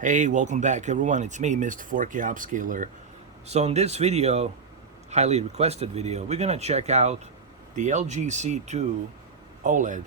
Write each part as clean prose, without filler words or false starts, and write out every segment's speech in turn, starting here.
Hey, welcome back everyone. It's me, Mr. 4K Upscaler. So in this video, highly requested video, we're gonna check out the LG C2 OLED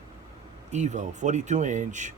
Evo 42-inch,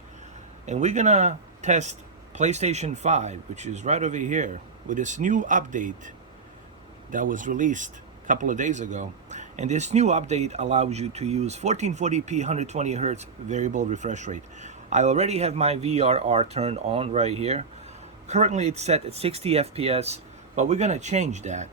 and we're gonna test PlayStation 5, which is right over here, with this new update that was released a couple of days ago. And this new update allows you to use 1440p 120 Hz variable refresh rate. I already have my VRR turned on right here. Currently it's set at 60 FPS, but we're going to change that.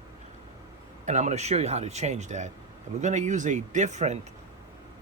And I'm going to show you how to change that. And we're going to use a different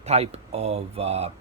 type of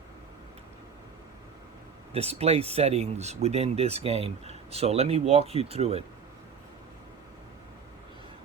display settings within this game. So let me walk you through it.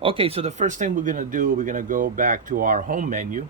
Okay, so the first thing we're going to do, we're going to go back to our home menu.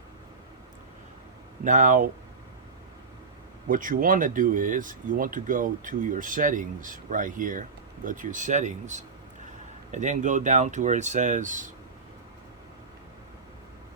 Now, what you want to do is you want to go to your settings right here. Go to your settings and then go down to where it says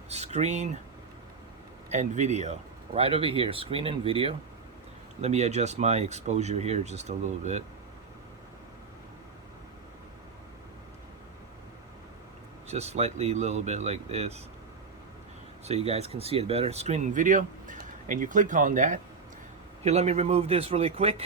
screen and video. Right over here, screen and video. Let me adjust my exposure here just a little bit. Just slightly, a little bit like this, so you guys can see it better. Screen and video, and you click on that. Here, let me remove this really quick.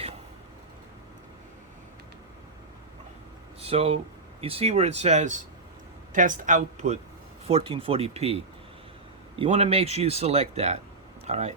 So you see where it says test output 1440p. You want to make sure you select that. All right,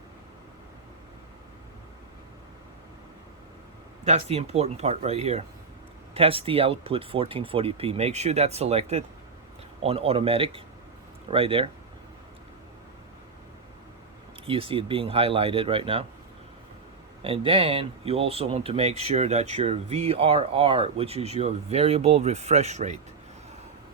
that's the important part right here. Test the output 1440p. Make sure that's selected on automatic right there. You see it being highlighted right now. And then you also want to make sure that your VRR, which is your variable refresh rate,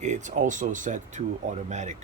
it's also set to automatic.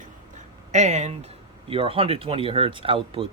And your 120 Hz output,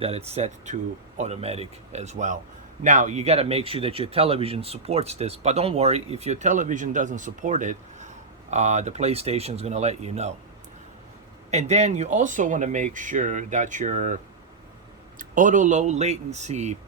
that it's set to automatic as well. Now you got to make sure that your television supports this, but don't worry, if your television doesn't support it, the PlayStation is going to let you know. And then you also want to make sure that your auto low latency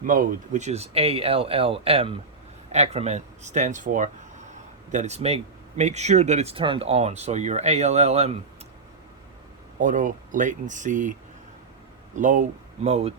mode, which is ALLM, acronym stands for that it's make sure that it's turned on. So your ALLM, auto latency low mode,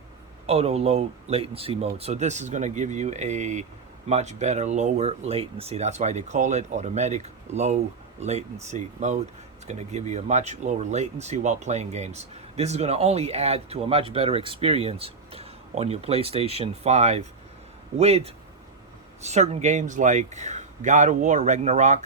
auto low latency mode. So this is going to give you a much better lower latency. That's why they call it automatic low latency mode. It's going to give you a much lower latency while playing games. This is going to only add to a much better experience on your PlayStation 5 with certain games like God of War Ragnarok,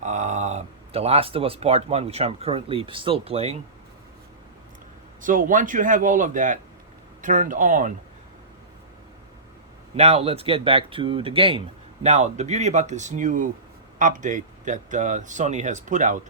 The Last of Us Part 1, which I'm currently still playing. So once you have all of that turned on, now let's get back to the game. Now, the beauty about this new update that Sony has put out,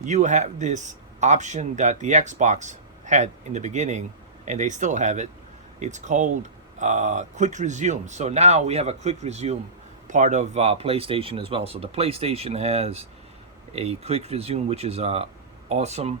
you have this option that the Xbox had in the beginning, and they still have it. It's called quick resume. So now we have a quick resume part of PlayStation as well. So the PlayStation has a quick resume, which is a awesome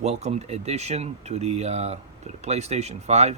welcomed addition to the PlayStation 5.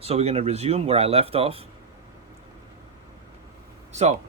So we're going to resume where I left off. So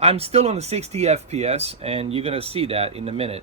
I'm still on the 60 FPS, and you're going to see that in a minute.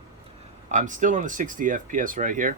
I'm still on the 60 FPS right here.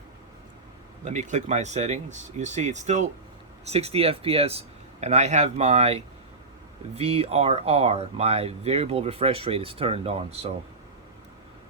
Let me click my settings. You see it's still 60 FPS, and I have my VRR, my variable refresh rate, is turned on. So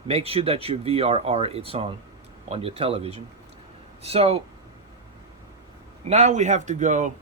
make sure that your VRR is on your television. So now we have to go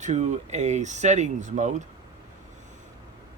to a settings mode,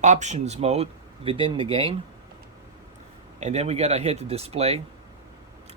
options mode within the game, and then we gotta hit the display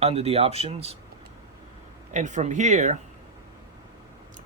under the options. And from here,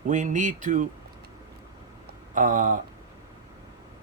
we need to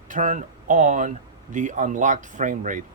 turn on the unlocked frame rate.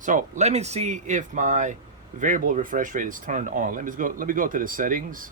So let me see if my variable refresh rate is turned on. Let me go to the settings.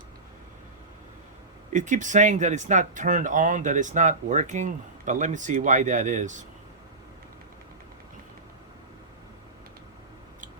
It keeps saying that it's not turned on, that it's not working, but let me see why that is.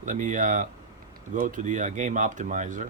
Let me go to the game optimizer.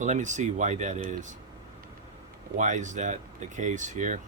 Let me see why that is. Why is that the case here?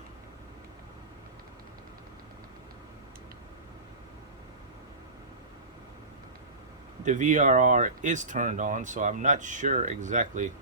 The VRR is turned on, so I'm not sure exactly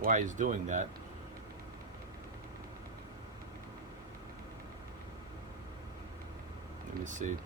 why it's doing that. Let me see.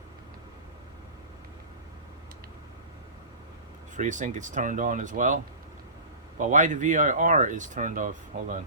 FreeSync is turned on as well. But why the VRR is turned off? Hold on.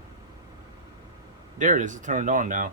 There it is, it's turned on now.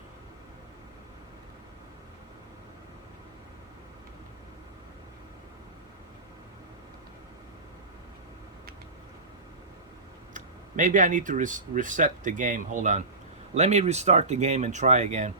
Maybe I need to reset the game. Hold on. Let me restart the game and try again.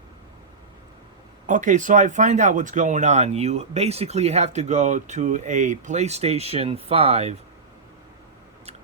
Okay, so I find out what's going on. You basically have to go to a PlayStation 5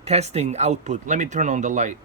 testing output. Let me turn on the light.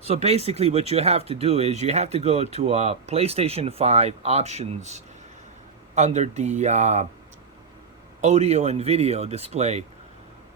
So basically what you have to do is you have to go to PlayStation 5 options under the audio and video display.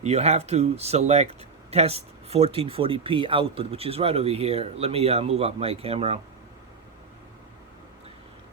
You have to select test 1440p output, which is right over here. Let me move up my camera.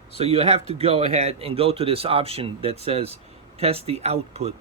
So you have to go ahead and go to this option that says test the output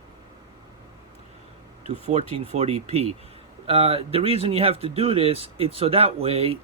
to 1440p. The reason you have to do this is so that way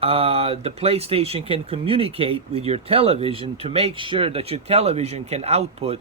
the PlayStation can communicate with your television to make sure that your television can output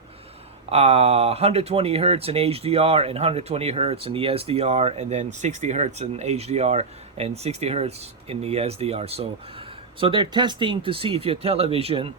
120 hertz in HDR and 120 hertz in the SDR, and then 60 hertz in HDR and 60 hertz in the SDR. So they're testing to see if your television,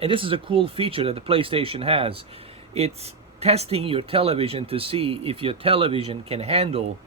and this is a cool feature that the PlayStation has, it's testing your television to see if your television can handle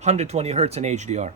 120 hertz in HDR.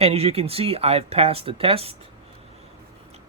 And as you can see, I've passed the test.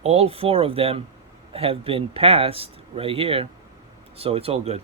All 4 of them have been passed right here. So it's all good.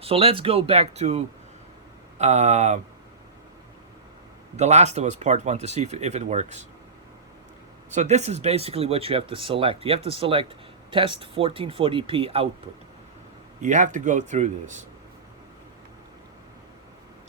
So let's go back to The Last of Us Part 1 to see if it works. So this is basically what you have to select. You have to select test 1440p output. You have to go through this.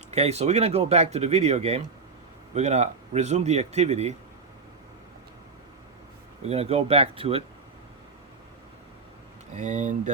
Okay, so we're going to go back to the video game. We're going to resume the activity. We're going to go back to it. And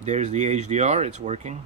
there's the HDR. It's working.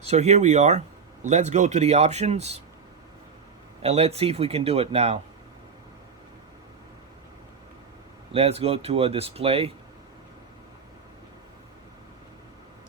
So here we are. Let's go to the options. And let's see if we can do it now. Let's go to a display.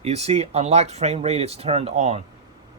You see, unlocked frame rate is turned on.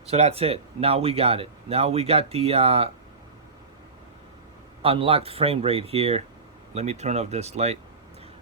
So that's it. Now we got it. Now we got the unlocked frame rate here. Let me turn off this light.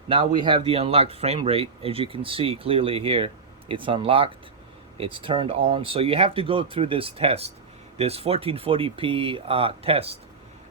Now we have the unlocked frame rate. As you can see clearly here, it's unlocked. It's turned on. So you have to go through this test, this 1440p test.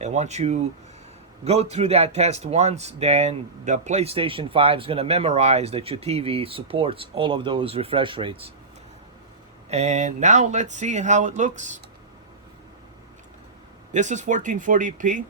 And once you go through that test once, then the PlayStation 5 is going to memorize that your TV supports all of those refresh rates. And now let's see how it looks. This is 1440p.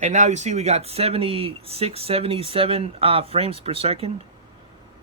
And now you see we got 76, 77 frames per second.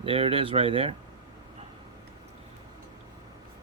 There it is right there.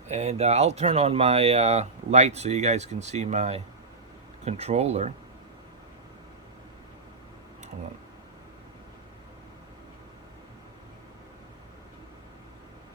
And I'll turn on my light so you guys can see my controller. Hold on.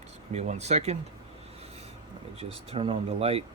Just give me 1 second. Let me just turn on the light.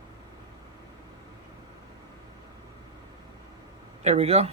There we go.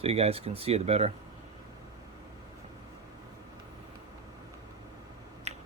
So you guys can see it better.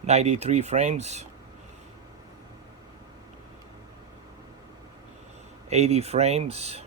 93 frames. 80 frames.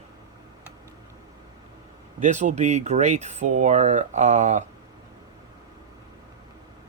This will be great for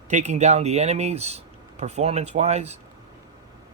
taking down the enemies performance-wise.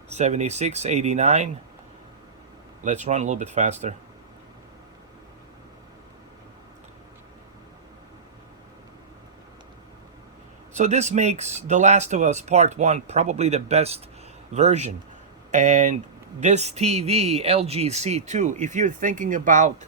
76, 89. Let's run a little bit faster. So this makes The Last of Us Part 1 probably the best version. And this TV, LG C2, if you're thinking about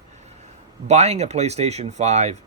buying a PlayStation 5,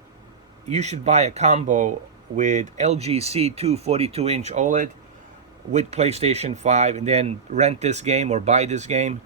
you should buy a combo with LG C2 42-inch OLED with PlayStation 5 and then rent this game or buy this game,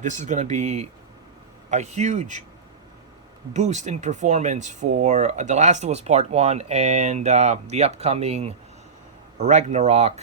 this is going to be a huge boost in performance for The Last of Us Part 1 and the upcoming Ragnarok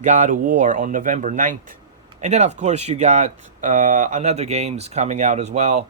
God of War on November 9th. And then, of course, you got another games coming out as well.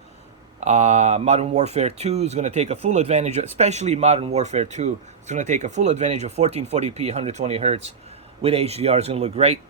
Modern Warfare 2 is going to take a full advantage, especially Modern Warfare 2. It's going to take a full advantage of 1440p, 120 hertz with HDR. It's going to look great.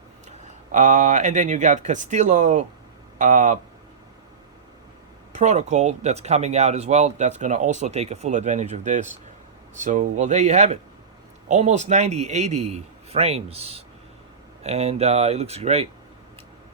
And then you got Castillo Protocol that's coming out as well. That's going to also take a full advantage of this. So, well, there you have it. Almost 90, 80 frames. And it looks great.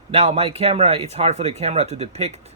Now, my camera, it's hard for the camera to depict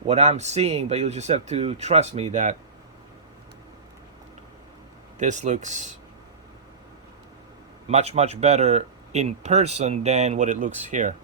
what I'm seeing, but you'll just have to trust me that this looks much, much better in person than what it looks here.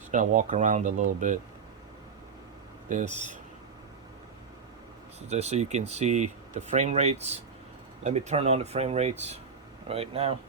Just gonna walk around a little bit. This, so you can see the frame rates. Let me turn on the frame rates right now.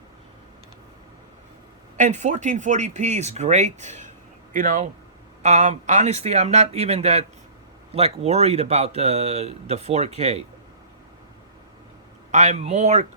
And 1440p is great, you know. Honestly, I'm not even that like worried about the 4K. I'm more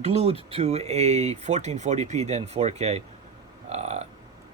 glued to a 1440p than 4K.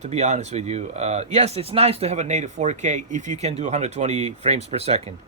To be honest with you, yes, it's nice to have a native 4K if you can do 120 frames per second,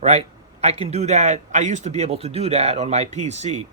right? I can do that. I used to be able to do that on my PC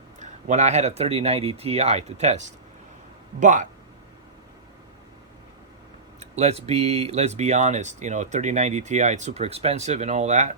when I had a 3090 Ti to test. But let's be honest, you know, 3090 Ti, it's super expensive and all that.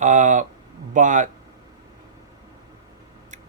But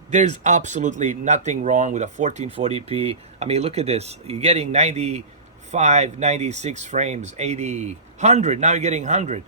there's absolutely nothing wrong with a 1440p. I mean, look at this. You're getting 95, 96 frames, 80, 100. Now you're getting 100.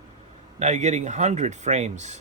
Now you're getting 100 frames.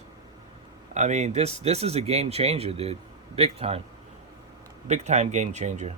I mean, this is a game changer, dude. Big time. Big time game changer.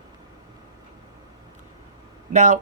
Now,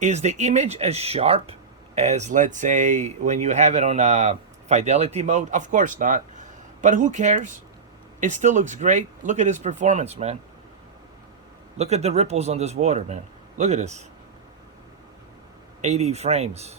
is the image as sharp as, let's say, when you have it on a fidelity mode? Of course not. But who cares? It still looks great. Look at this performance, man. Look at the ripples on this water, man. Look at this. 80 frames.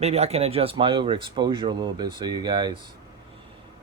Maybe I can adjust my overexposure a little bit so you guys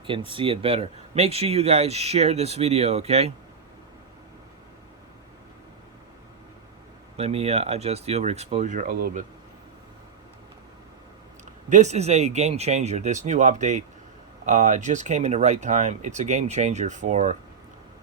can see it better. Make sure you guys share this video, okay? Let me adjust the overexposure a little bit. This is a game changer. This new update just came in the right time. It's a game changer for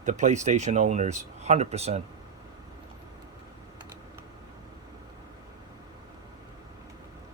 the PlayStation owners, 100%.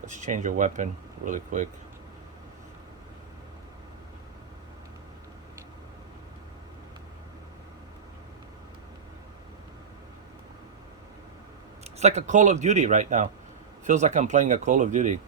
Let's change a weapon really quick. It's like a Call of Duty right now. Feels like I'm playing a Call of Duty.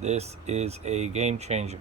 This is a game changer.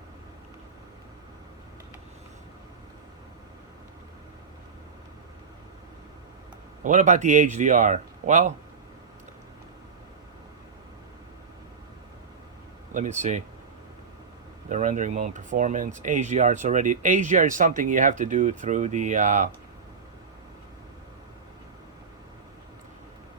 What about the HDR? Well, let me see. The rendering mode performance, HDR. It's already HDR is something you have to do through the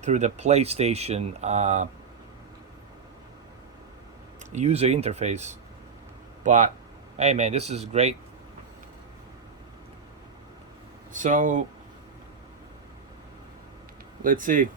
PlayStation user interface. But hey, man, this is great. So let's see.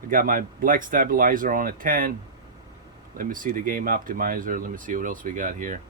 I got my black stabilizer on at 10. Let me see the game optimizer. Let me see what else we got here.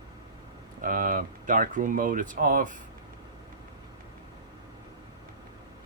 Dark room mode, it's off.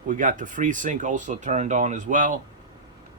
We got the FreeSync also turned on as well.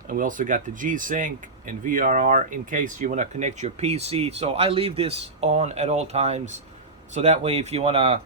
And we also got the G-Sync and VRR in case you want to connect your PC. So I leave this on at all times. So that way if you want to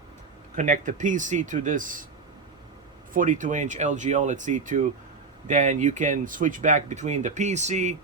connect the PC to this 42-inch LG OLED C2, then you can switch back between the PC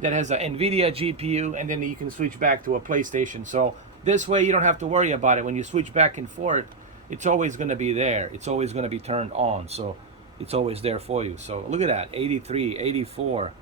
that has an NVIDIA GPU, and then you can switch back to a PlayStation. So This way you don't have to worry about it. When you switch back and forth, it's always going to be there. It's always going to be turned on. So it's always there for you. So look at that, 83, 84,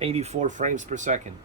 84 frames per second.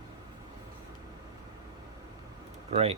Great.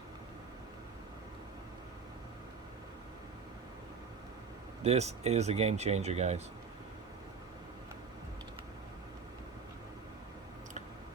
This is a game changer, guys.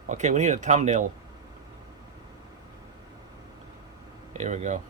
Okay, we need a thumbnail. Here we go.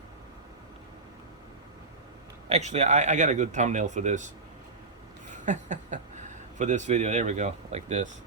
Actually, I got a good thumbnail for this. For this video. There we go. Like this.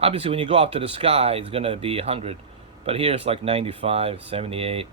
Obviously, when you go up to the sky, it's going to be 100. But here it's like 95, 78,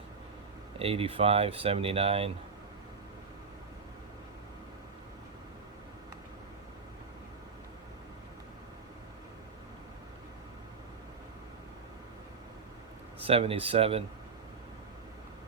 85, 79. $77,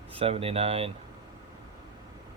79,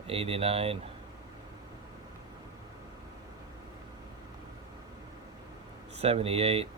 89, 78.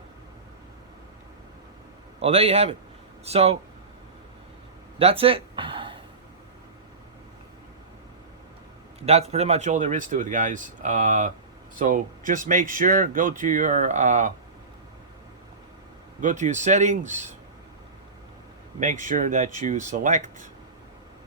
Well, there you have it. So that's it. That's pretty much all there is to it, guys. So just make sure, go to your settings. Make sure that you select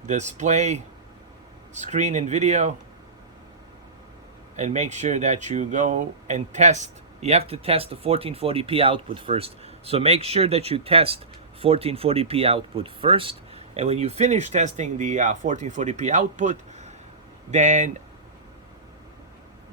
display, screen and video, and make sure that you go and test. You have to test the 1440p output first. So make sure that you test 1440p output first. And when you finish testing the 1440p output, then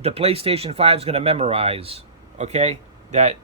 the PlayStation 5 is going to memorize, okay, that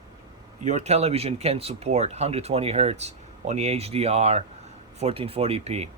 your television can support 120 hertz on the HDR 1440p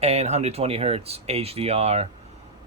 and 120 hertz HDR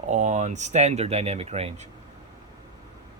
on standard dynamic range.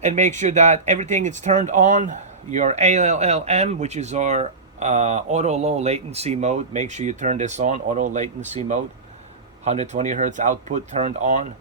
And make sure that everything is turned on. Your ALLM, which is our auto low latency mode, make sure you turn this on, auto latency mode. 120 hertz output turned on.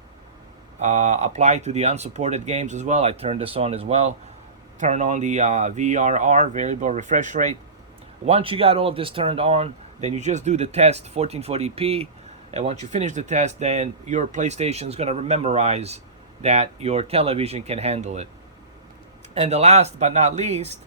Apply to the unsupported games as well. I turned this on as well. Turn on the VRR, variable refresh rate. Once you got all of this turned on, then you just do the test 1440p, and once you finish the test, then your PlayStation is going to memorize that your television can handle it. And the last but not least,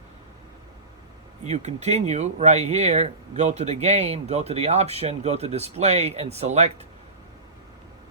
you continue right here, go to the game, go to the option, go to display, and select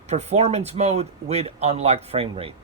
performance mode with unlocked frame rate.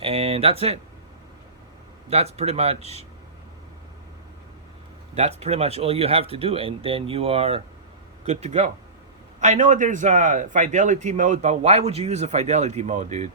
And that's it. That's pretty much all you have to do, and then you are good to go. I know there's a fidelity mode, but why would you use a fidelity mode, dude?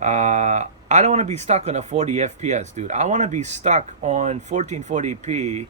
I don't want to be stuck on a 40 FPS, dude. I want to be stuck on 1440p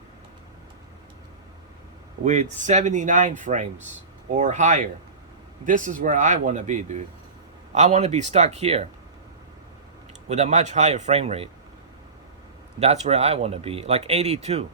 with 79 frames or higher. This is where I want to be, dude. I want to be stuck here with a much higher frame rate. That's where I want to be, like 82,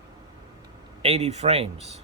80 frames,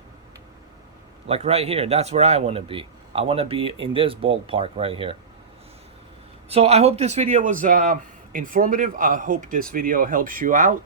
like right here. That's where I want to be. I want to be in this ballpark right here. So I hope this video was informative. I hope this video helps you out.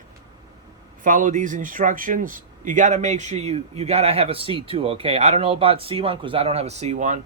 Follow these instructions. You got to make sure you got to have a C2, okay? I don't know about C1 because I don't have a C1,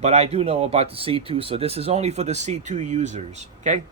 but I do know about the C2, so this is only for the C2 users, okay?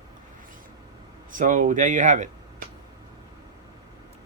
So there you have it.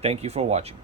Thank you for watching.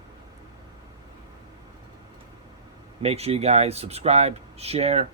Make sure you guys subscribe, share.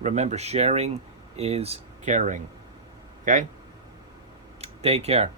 Remember, sharing is caring. Okay? Take care.